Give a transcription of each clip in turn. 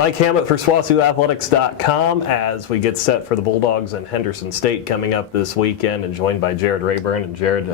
Mike Hammett for SWOSUathletics.com as we get set for the Bulldogs and Henderson State coming up this weekend, and joined by Jared Rayburn. And Jared,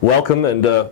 welcome, and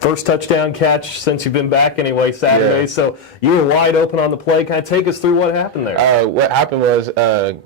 first touchdown catch since you've been back anyway Saturday. Yeah. So you were wide open on the play. Kind of take us through what happened there. What happened was, they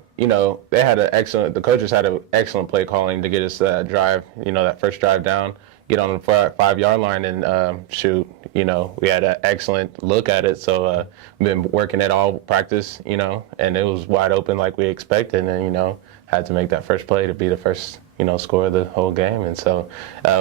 had the coaches had an excellent play calling to get us that drive, that first drive down, get on the 5-yard line and shoot. We had an excellent look at it. So we've been working it all practice, and it was wide open like we expected. And, had to make that first play to be the first, score of the whole game. And so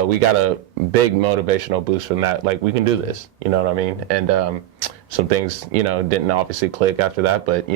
we got a big motivational boost from that. Like, we can do this, you know what I mean? And some things, didn't obviously click after that, but,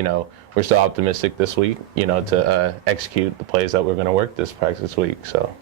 we're still optimistic this week, to execute the plays that we're going to work this practice week. So,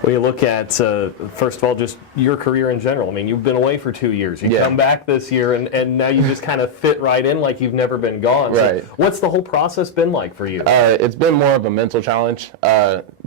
when you look at, first of all, just your career in general, I mean, you've been away for 2 years. You come back this year, and now you just kind of fit right in like you've never been gone. Right. So what's the whole process been like for you? It's been more of a mental challenge.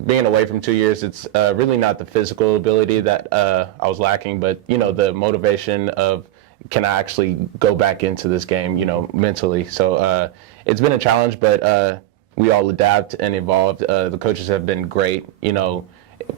Being away from 2 years, it's really not the physical ability that I was lacking, but, the motivation of, can I actually go back into this game, mentally. So it's been a challenge, but we all adapt and evolved. The coaches have been great,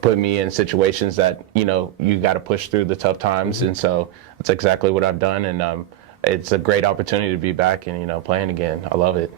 put me in situations that, you got to push through the tough times. Mm-hmm. And so that's exactly what I've done. And it's a great opportunity to be back and, playing again. I love it.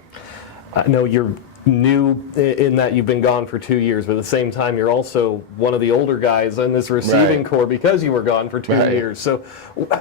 I know you're new in that you've been gone for 2 years, but at the same time, you're also one of the older guys in this receiving corps because you were gone for 2 years. So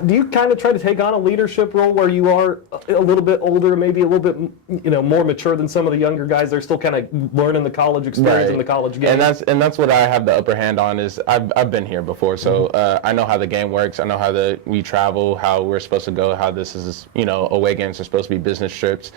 do you kind of try to take on a leadership role where you are a little bit older, maybe a little bit, more mature than some of the younger guys? They're still kind of learning the college experience in the college game. And that's what I have the upper hand on is I've been here before. So I know how the game works. I know how we travel, how we're supposed to go, how this is, away games are supposed to be business trips.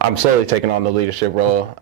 I'm slowly taking on the leadership role.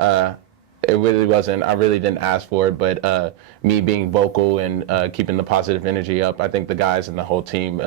It really wasn't, I really didn't ask for it, but me being vocal and keeping the positive energy up, I think the guys and the whole team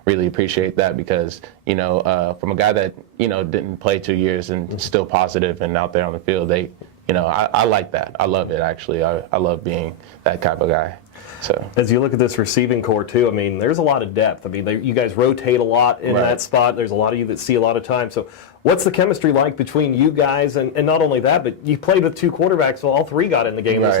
really appreciate that because, from a guy that, didn't play 2 years and still positive and out there on the field, I like that. I love it, actually. I love being that type of guy. So, as you look at this receiving corps too, I mean, there's a lot of depth. I mean, you guys rotate a lot in that spot. There's a lot of you that see a lot of time. So what's the chemistry like between you guys? And not only that, but you played with two quarterbacks, so all three got in the game this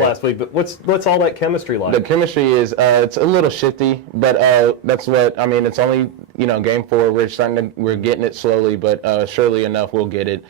last week. But what's all that chemistry like? The chemistry is it's a little shifty, but that's what I mean. It's only game 4. We're getting it slowly, but surely enough we'll get it.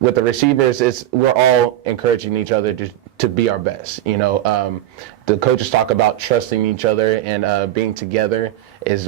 With the receivers, we're all encouraging each other to be our best. The coaches talk about trusting each other and being together.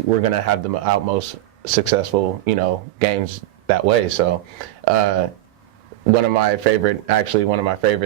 We're going to have the utmost successful games that way. So one of my favorites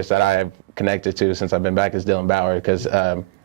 that I have connected to since I've been back is Dylan Bauer because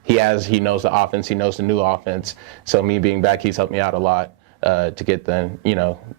he knows the offense, he knows the new offense. So me being back, he's helped me out a lot to get the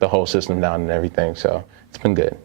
whole system down and everything. So it's been good.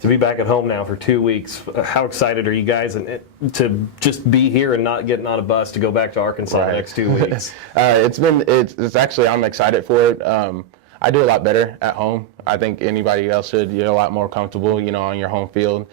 To be back at home now for 2 weeks, how excited are you guys to just be here and not getting on a bus to go back to Arkansas the next 2 weeks? It's actually, I'm excited for it. I do a lot better at home. I think anybody else should. You're a lot more comfortable, on your home field.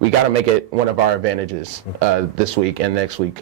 We got to make it one of our advantages this week and next week.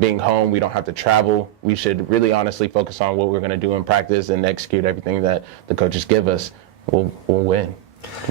Being home, we don't have to travel. We should really honestly focus on what we're going to do in practice and execute everything that the coaches give us. We'll win.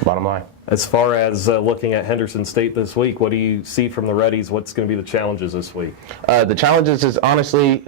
Bottom line. As far as looking at Henderson State this week, what do you see from the Reddies? What's going to be the challenges this week? The challenges is honestly,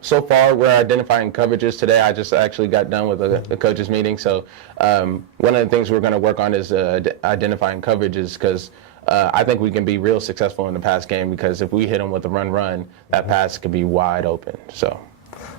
so far we're identifying coverages today. I just actually got done with the coaches meeting. So one of the things we're going to work on is identifying coverages because I think we can be real successful in the pass game because if we hit them with a run, that pass could be wide open. So.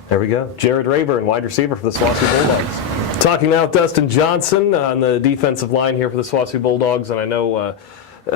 There we go. Jared Rayburn, wide receiver for the SWOSU Bulldogs. Talking now with Dustin Johnson on the defensive line here for the SWOSU Bulldogs. And I know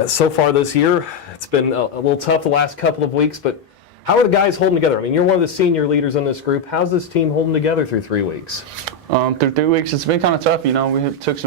so far this year it's been a little tough the last couple of weeks, but how are the guys holding together? I mean, you're one of the senior leaders in this group. How's this team holding together through 3 weeks? Through 3 weeks, it's been kind of tough. We took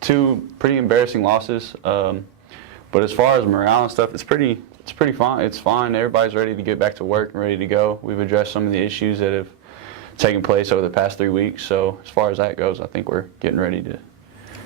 two pretty embarrassing losses. But as far as morale and stuff, it's pretty fine. It's fine. Everybody's ready to get back to work and ready to go. We've addressed some of the issues that have taken place over the past 3 weeks. So as far as that goes, I think we're getting ready to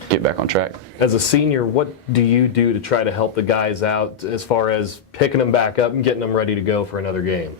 get back on track. As a senior, what do you do to try to help the guys out as far as picking them back up and getting them ready to go for another game?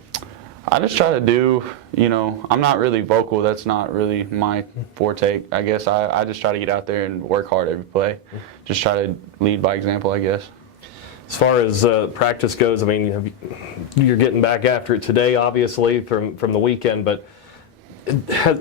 I just try to do, I'm not really vocal. That's not really my forte. I guess I just try to get out there and work hard every play. Just try to lead by example, I guess. As far as practice goes, I mean, you're getting back after it today, obviously, from the weekend, but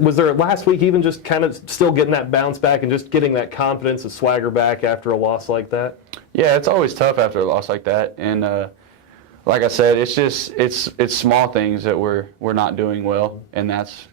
was there last week even just kind of still getting that bounce back and just getting that confidence, a swagger back after a loss like that? Yeah, it's always tough after a loss like that. And like I said, it's small things that we're not doing well, and that's,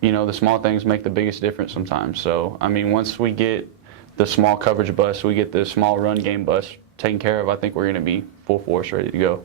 the small things make the biggest difference sometimes. So, I mean, once we get the small coverage bust, we get the small run game bust taken care of, I think we're going to be full force ready to go.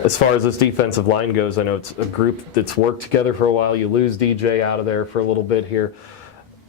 As far as this defensive line goes, I know it's a group that's worked together for a while. You lose DJ out of there for a little bit here.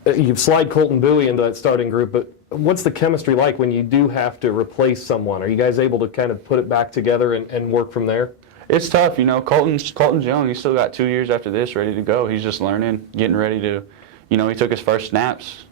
You slide Colton Bowie into that starting group, but what's the chemistry like when you do have to replace someone? Are you guys able to kind of put it back together and work from there? It's tough, Colton's young. He's still got 2 years after this ready to go. He's just learning, getting ready to, he took his first snaps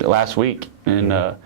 last week, and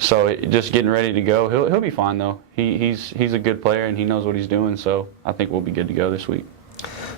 so just getting ready to go. He'll be fine though. He's a good player and he knows what he's doing. So I think we'll be good to go this week.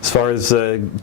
As far as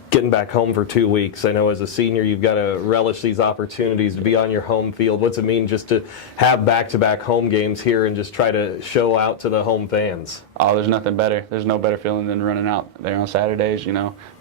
getting back home for 2 weeks, I know as a senior you've got to relish these opportunities to be on your home field. What's it mean just to have back-to-back home games here and just try to show out to the home fans? Oh, there's nothing better. There's no better feeling than running out there on Saturdays.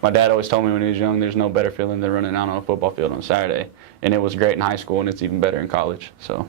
My dad always told me when he was young, there's no better feeling than running out on a football field on Saturday. And it was great in high school, and it's even better in college. So.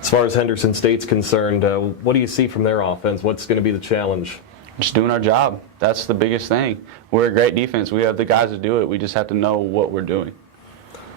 As far as Henderson State's concerned, what do you see from their offense? What's going to be the challenge? Just doing our job. That's the biggest thing. We're a great defense. We have the guys to do it. We just have to know what we're doing.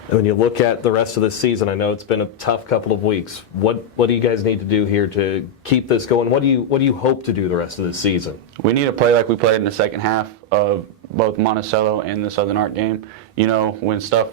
And when you look at the rest of this season, I know it's been a tough couple of weeks. What do you guys need to do here to keep this going? What do you hope to do the rest of this season? We need to play like we played in the second half of both Monticello and the Southern Art game. When stuff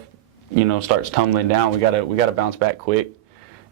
starts tumbling down, we gotta bounce back quick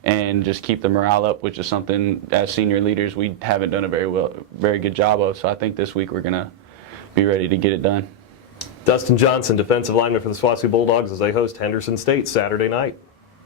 and just keep the morale up, which is something as senior leaders we haven't done a very good job of. So I think this week we're gonna be ready to get it done. Dustin Johnson, defensive lineman for the SWOSU Bulldogs, as they host Henderson State Saturday night.